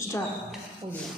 Start हो गया।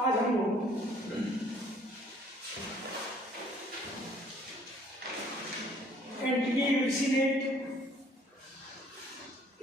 आज हम लोग एनटीए यूजीसी के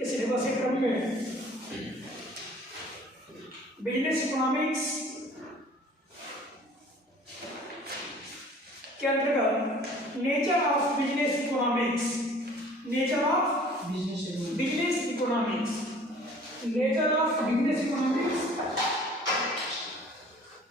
सिलेबस के क्रम में बिजनेस इकोनॉमिक्स के अंतर्गत nature of business economics, nature of business economics, nature of business economics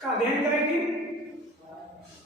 का अध्ययन करेंगे।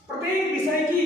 प्रत्येक विषय की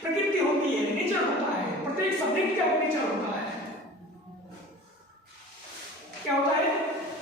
प्रकृति होती है, नेचर होता है। प्रत्येक सब्जेक्ट का नेचर होता है। क्या होता है?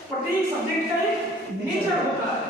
प्रत्येक सब्जेक्ट का एक नेचर होता है।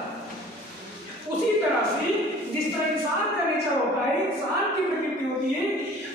उसी तरह से जिस तरह इंसान का नेचर होता है, इंसान की प्रकृति होती है,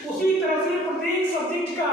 उसी तरह से प्रत्येक सब्जेक्ट का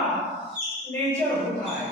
नेचर होता है।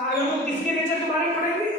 आज हम लोग किसके नेचर के बारे में पढ़ेंगे?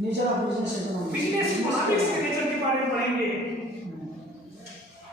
Nature of business economics, business economics के नेचर के बारे में पढ़ेंगे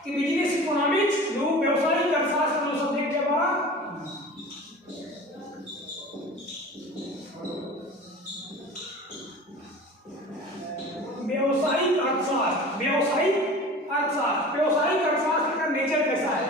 कि बिजनेस इकोनॉमिक्स जो व्यवसायिक अर्थशास्त्र जो सब्जेक्ट है हमारा, व्यवसायिक अर्थशास्त्र का नेचर कैसा है।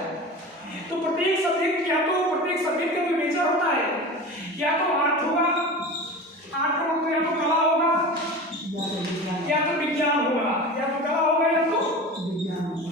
तो प्रत्येक सब्जेक्ट का जो नेचर होता है, या तो आर्ट होगा, आर्ट का मतलब या तो कला होगा, या तो विज्ञान होगा, या तो कला होगा, या तो विज्ञान होगा,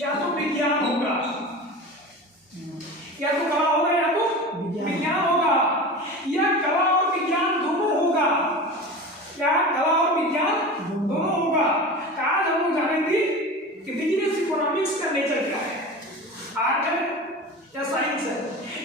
या तो विज्ञान होगा, या तो कला होगा, या तो विज्ञान होगा, या कला और विज्ञान दोनों होगा, या कला और विज्ञान दोनों होगा। आज हम लोग जानेंगे कि बिजनेस इकोनॉमिक्स का नेचर क्या है। आर्ट है या साइंस है?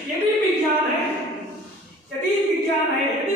यदि विज्ञान है, यदि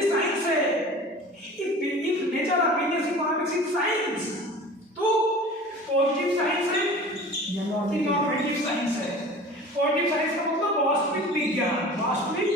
साइंस है, if nature of business economics is science, तो पॉजिटिव साइंस है या नॉर्मेटिव साइंस है? पॉजिटिव साइंस का मतलब वास्तविक विज्ञान, नॉर्मेटिव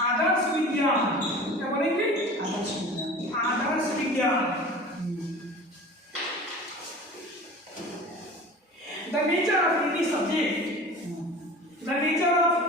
आदर्श विज्ञान। क्या बोलेंगे? आदर्श विज्ञान। The nature of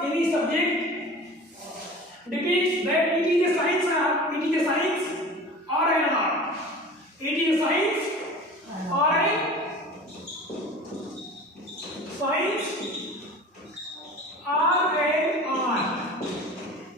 any subject depicts that it is a science or an art. It is a science or an art.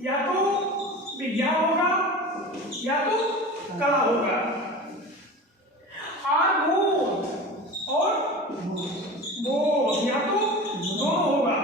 या तो विज्ञान होगा, या तो कला होगा, और या तो दोनों होगा।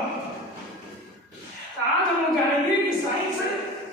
आज हम लोग जानेंगे कि साइंस है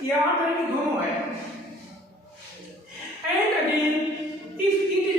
या आर्ट है कि दोनों है। And again if it is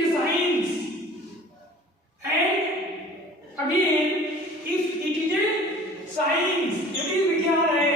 science, यदि विज्ञान है,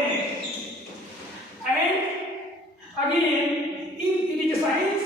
and again if it is science,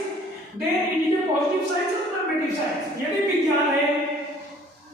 then it is a positive science और नॉर्मेटिव साइंस। यदि विज्ञान है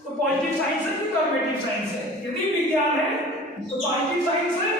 तो पॉजिटिव साइंस है कि नॉर्मेटिव साइंस है? यदि विज्ञान है तो पॉजिटिव साइंस है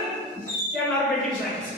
या नॉर्मेटिव साइंस है?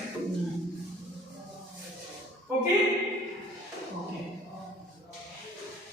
ओके।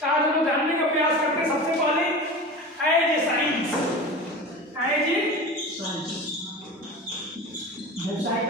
आज हम लोग जानने का प्रयास करते हैं। सबसे पहले एज ए साइंस, व्यावसायिक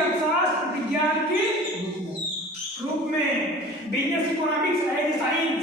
अर्थशास्त्र विज्ञान के रूप में business economics as a science.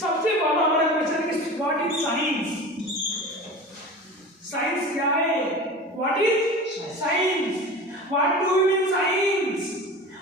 सबसे पहला हमारा क्वेश्चन है व्हाट इज साइंस? साइंस क्या है? What is science? What do you mean science?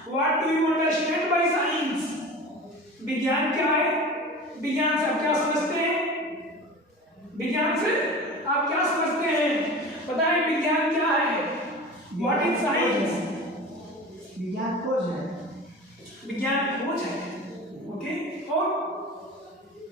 What do you understand by science? विज्ञान क्या है? विज्ञान से आप क्या समझते हैं? बताएं विज्ञान क्या है? What is science? विज्ञान खोज है। ओके। और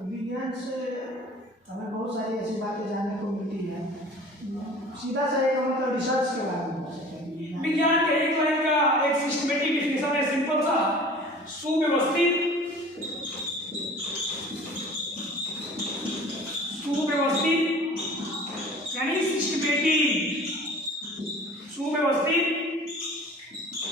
विज्ञान से हमें बहुत सारी ऐसी बातें जानने को मिलती है। सीधा सा एक मतलब रिसर्च के बारे में। विज्ञान के एक लाइन का एक सिस्टमेटिक डिफिनेशन है, सिंपल सा, सुव्यवस्थित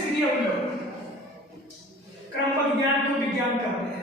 सीरियल लोग क्रमबद्ध ज्ञान को विज्ञान कहते हैं।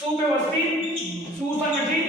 सुव्यवस्थित, सुसंगठित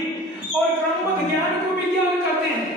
और क्रमबद्ध ज्ञान को विज्ञान कहते हैं।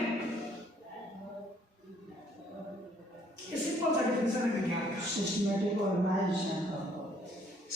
ये सिंपल सा डेफिनेशन है विज्ञान का। सिस्टमैटिक ऑर्गेनाइज्ड है।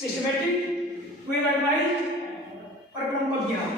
सिस्टमैटिक, वेल ऑर्गेनाइज्ड और क्रमबद्ध ज्ञान।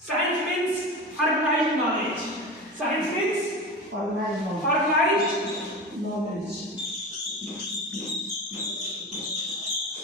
Science means organized knowledge. Science means organized knowledge.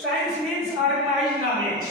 Science means organized knowledge.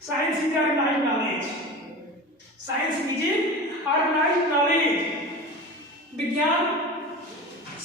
Science is organized knowledge. Science is organized knowledge. विज्ञान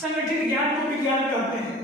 संगठित ज्ञान को विज्ञान कहते हैं।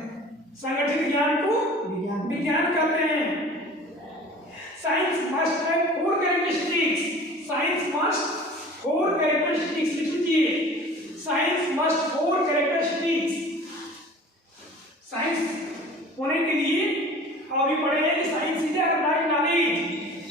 संगठित ज्ञान को विज्ञान कहते हैं। Science must have four characteristics. Science must four characteristics लिख लीजिए। Science must four characteristics. Science होने के लिए अभी पढ़े हैं कि साइंस इज ऑर्गेनाइज्ड नॉलेज,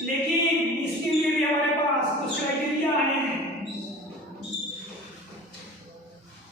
लेकिन इसके लिए भी हमारे पास कुछ क्राइटेरिया हैं,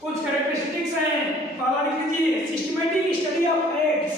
कुछ कैरेक्टरिस्टिक्स हैं। पहला लिख लीजिए systematic study of facts.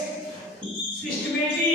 Systematic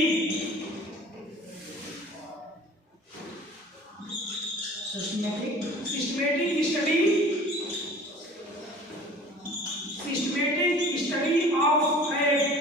study of facts.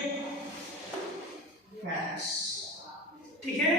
ठीक है,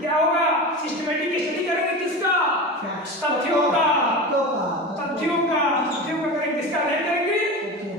क्या होगा? सिस्टमैटिक स्टडी करेंगे किसका? तथ्यों का। तथ्यों का करेंगे, किसका अध्ययन करेंगे?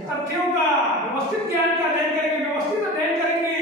तथ्यों का। व्यवस्थित ज्ञान का अध्ययन करेंगे, व्यवस्थित अध्ययन करेंगे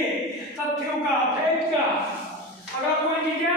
तथ्यों का, फैक्ट का। अगला पॉइंट है क्या?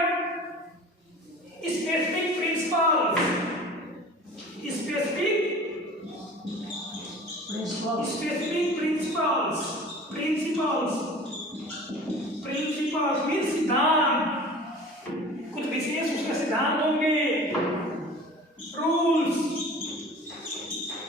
Specific principles. Specific principles means सिद्धांत। कुछ विशेष उसके सिद्धांत होंगे, रूल्स,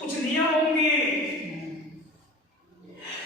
कुछ नियम होंगे।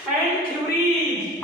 एंड थ्योरीज,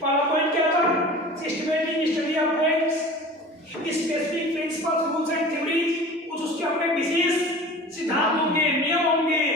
पहला पॉइंट क्या था? Systematic study of facts, specific principles, rules and theories. कुछ उसके अपने विशेष सिद्धांत होंगे, नियम होंगे,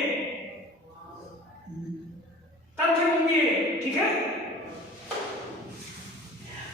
तथ्य होंगे। ठीक है,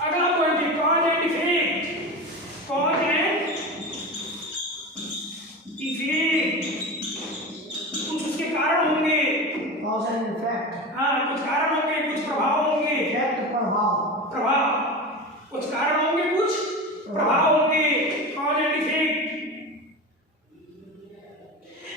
अगला पॉइंट है cause and effect. Cause and effect, कुछ उसके कारण होंगे। Cause and effect. हाँ, कुछ कारण होंगे, कुछ प्रभाव होंगे। इफेक्ट प्रभाव। कुछ कारण होंगे, कुछ प्रभाव होंगे। Cause and effect.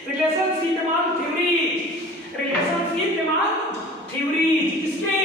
Relationship among theories. Relationship among theories, किसके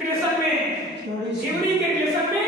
रिलेशन में? थ्योरी के रिलेशन में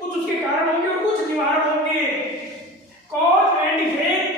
कुछ उसके कारण होंगे और कुछ निवारण होंगे। Cause and effect,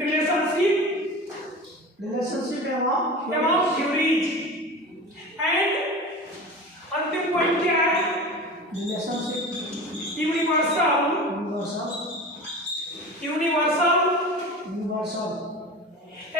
relationship among theories. And अंतिम पॉइंट क्या है? Relationship universal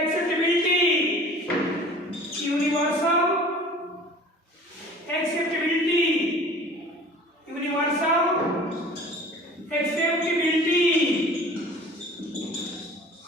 acceptability.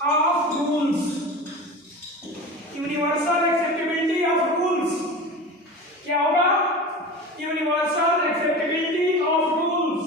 Of rules. Universal acceptability of rules क्या होगा? Universal acceptability of rules.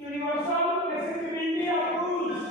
Universal acceptability of rules.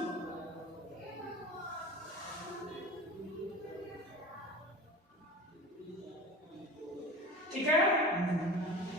ठीक है,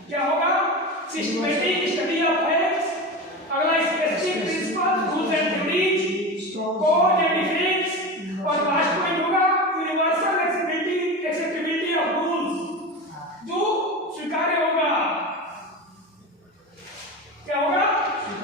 क्या होगा? Systematic study of facts. अगला specific principles, rules and theories, cause and effects. और लास्ट पॉइंट होगा universal acceptability of rules, जो स्वीकार्य होगा। क्या होगा?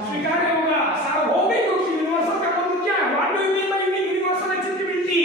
स्वीकार्य होगा। सार्वभौमिक रूप से यूनिवर्सल का मतलब क्या है? What do you mean by universal acceptability?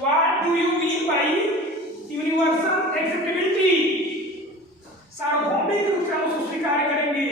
What do you mean by universal acceptability? सार्वभौमिक रूप से हम उसको स्वीकार करेंगे।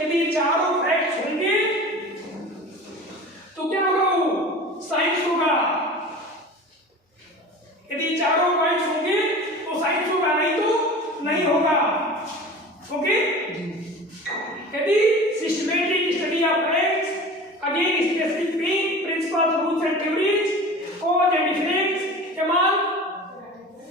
यदि चारों फैक्ट्स होंगे तो क्या होगा?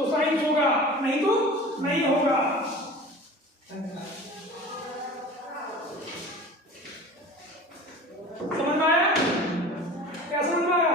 तो साइंस होगा, नहीं तो नहीं होगा। समझ में आया? क्या समझ में आया?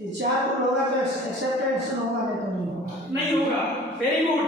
ये चार रूल होगा तो एक्सेप्टेंस होगा, नहीं तो नहीं होगा। नहीं होगा। Very good.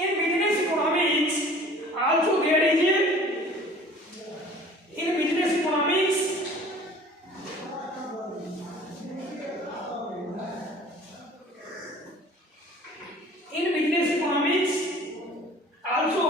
In business economics, also there is a in business economics also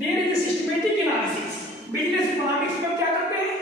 there is a systematic analysis. Business economics में क्या करते हैं?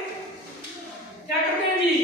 क्या करते हैं जी?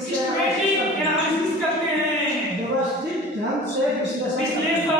सिस्टमैटिक एनालिसिस करते हैं, व्यवस्थित ढंग से विश्लेषण,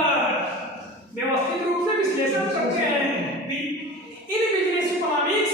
व्यवस्थित रूप से विश्लेषण करते हैं। In business economics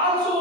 also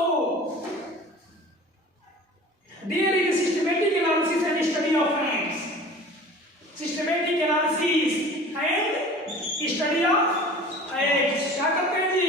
there is systematic analysis and study of facts. Systematic analysis and study of facts क्या करते हैं जी?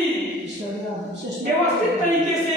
व्यवस्थित तरीके से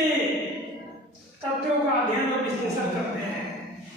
तथ्यों का अध्ययन और विश्लेषण करते हैं।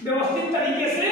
व्यवस्थित तरीके से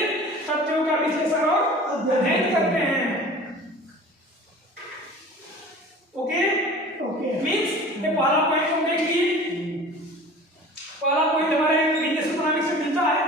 तथ्यों का विश्लेषण और अध्ययन करते हैं। ओके ओके मींस ये पहला पॉइंट हम देख लिए। पहला पॉइंट हमारे बिजनेस इकोनॉमिक्स में मिलता है,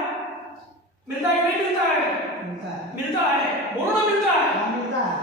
मिलता है नहीं मिलता है? मिलता है। बोलो ना मिलता है। मिलता है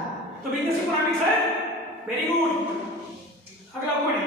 तो बिजनेस इकोनॉमिक्स है। Very good. अगला point,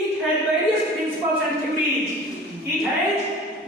it has various principles and theories. It has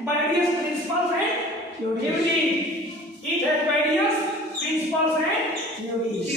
various principles and theories. It has various principles and theories.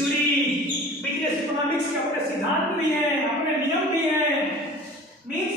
Business economics के अपने सिद्धांत भी हैं, अपने नियम भी हैं। मींस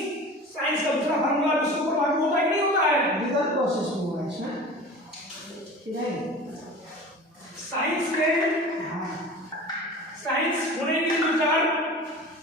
साइंस का दूसरा फार्मूला उसके ऊपर लागू होता है कि नहीं होता है? लीगल प्रोसेस में हुआ इसमें कि नहीं? साइंस में साइंस होने के लिए चार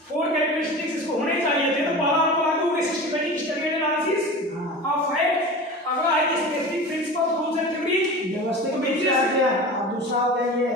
फोर कैरेक्टरिस्टिक्स इसको होने चाहिए थे। तो पहला आपको लागू हो गया systematic study and analysis of fact. अगला है specific principles, rules and theory. व्यवस्थित बिजनेस गया और दूसरा हो गया ये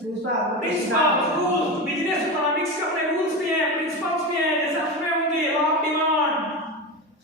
प्रिंसिपल्स, रूल्स। बिजनेस इकोनॉमिक्स के अपने रूल्स भी हैं, प्रिंसिपल्स भी हैं। जैसे उसमें होंगे law of demand,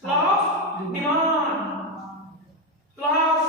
law of demand, law of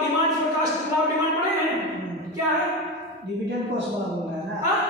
demand forecast, law of demand पढ़े हैं? क्या है? डिविडेंड कॉस्ट बोल रहा है ना? हाँ,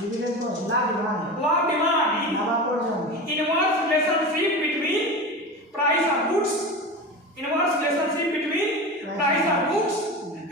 dividend cost, law demand, law of demand आप पढ़ जाओगे। inverse relationship between price of goods, inverse relationship between price of goods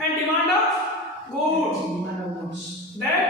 and demand of goods, that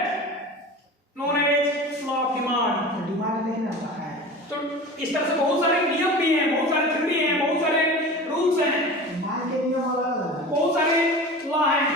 known as law of demand. Demand नहीं ना पता है तो इस तरह से बहुत सारे नियम भी हैं, बहुत सारे थ्योरी हैं, बहुत सारे रूल्स हैं, माल के नियम अलग है, बहुत सारे लॉ हैं।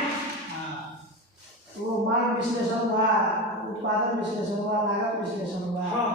वो माल विश्लेषण हुआ, उत्पादन विश्लेषण हुआ, लागत विश्लेषण हुआ, हाँ।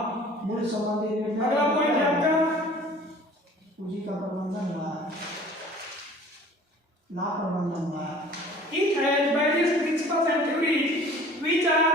मूल्य संबंधी निर्णय, अगला पॉइंट है आपका पूंजी का प्रबंधन हुआ, लाभ प्रबंधन हुआ। It has various principles and theories which are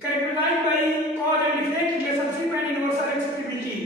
characterized by cause and effect relationship and universal acceptability.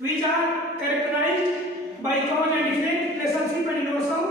Which are characterized by cause and effect relationship and universal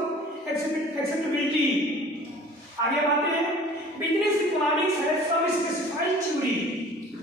acceptability. आगे बातें हैं। बिजनेस इकोनॉमिक्स है सब स्पेसिफाइड थ्योरी।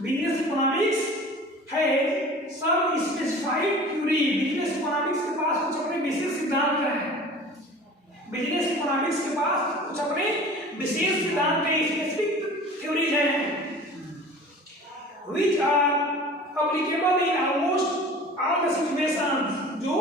बिजनेस इकोनॉमिक्स है सब specified theory. Business economics के पास कुछ अपने विशेष सिद्धांत हैं। बिजनेस इकोनॉमिक्स के पास कुछ अपने विशेष सिद्धांत हैं, स्पेसिफिक थ्योरीज हैं, which are applicable in almost all the situations. जो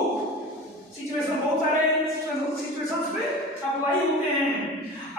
सिचुएशन बहुत सारे सिचुएशंस पे अप्लाई होते हैं।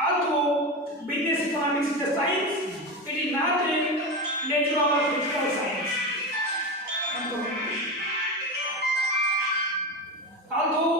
Also, business economics is a science. It is not a natural or physical science. Although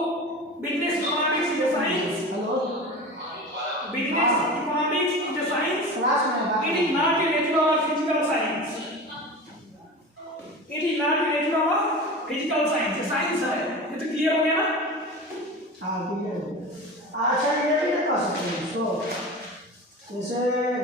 business economics is a science, hello, business economics is a science. Class में बात It is not a natural or physical science. It is not a natural or physical science. ये science है। ये तो clear हो गया ना? हाँ क्लियर है। अच्छा ये भी नहीं कर सकते इसको, जैसे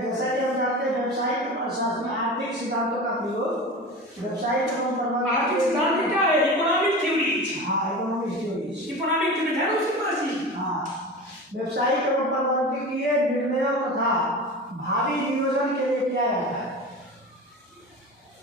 जैसा कि हम जानते हैं व्यवसायिक अर्थशास्त्र में आर्थिक सिद्धांतों का प्रयोग व्यवसायिक आर्थिक सिद्धांत क्या है? Economic theories. हाँ इकोनॉमिक थ्योरीज। इकोनॉमिक व्यवसायिक एवं प्रबंधकीय निर्णयों तथा भावी नियोजन के लिए क्या रहता है?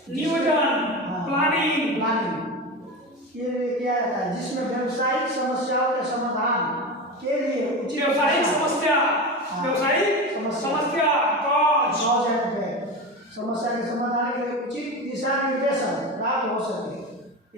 नियोजन, प्लानिंग। प्लानिंग के लिए क्या रहता है, जिसमें व्यवसायिक समस्याओं के समाधान के लिए उचित व्यवसायिक समस्या, व्यवसायिक समस्या, कॉज समस्या के समाधान के लिए उचित दिशा निर्देशन प्राप्त हो सके,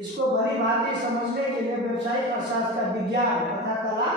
इसको भली भांति समझने के लिए व्यवसायिक अर्थशास्त्र का विज्ञान तथा कला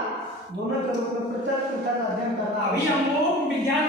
दोनों के रूप में पृथक पृथक अध्ययन करना। अभी हम लोग विज्ञान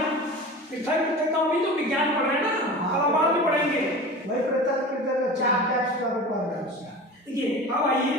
पृथक तो अभी तो विज्ञान पढ़ रहे हैं ना, कला बाद में पढ़ेंगे। वही पृथक पृथक 4 टाइप्स का भी पढ़ रहे हैं उसका। देखिए अब आइए,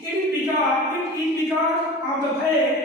it is because of the fact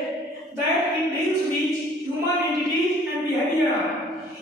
that it deals with human entities and behavior.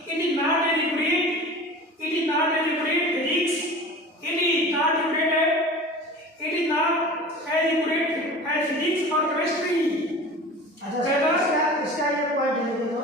It is not a accurate physics. It is not as accurate as physics or chemistry. अच्छा, इसका ये पॉइंट है, देखो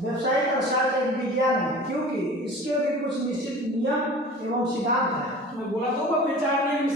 व्यवसायिक अर्थशास्त्र एक विज्ञान है क्योंकि इसके भी कुछ निश्चित नियम एवं सिद्धांत है। मैं बोला तो 4 नियम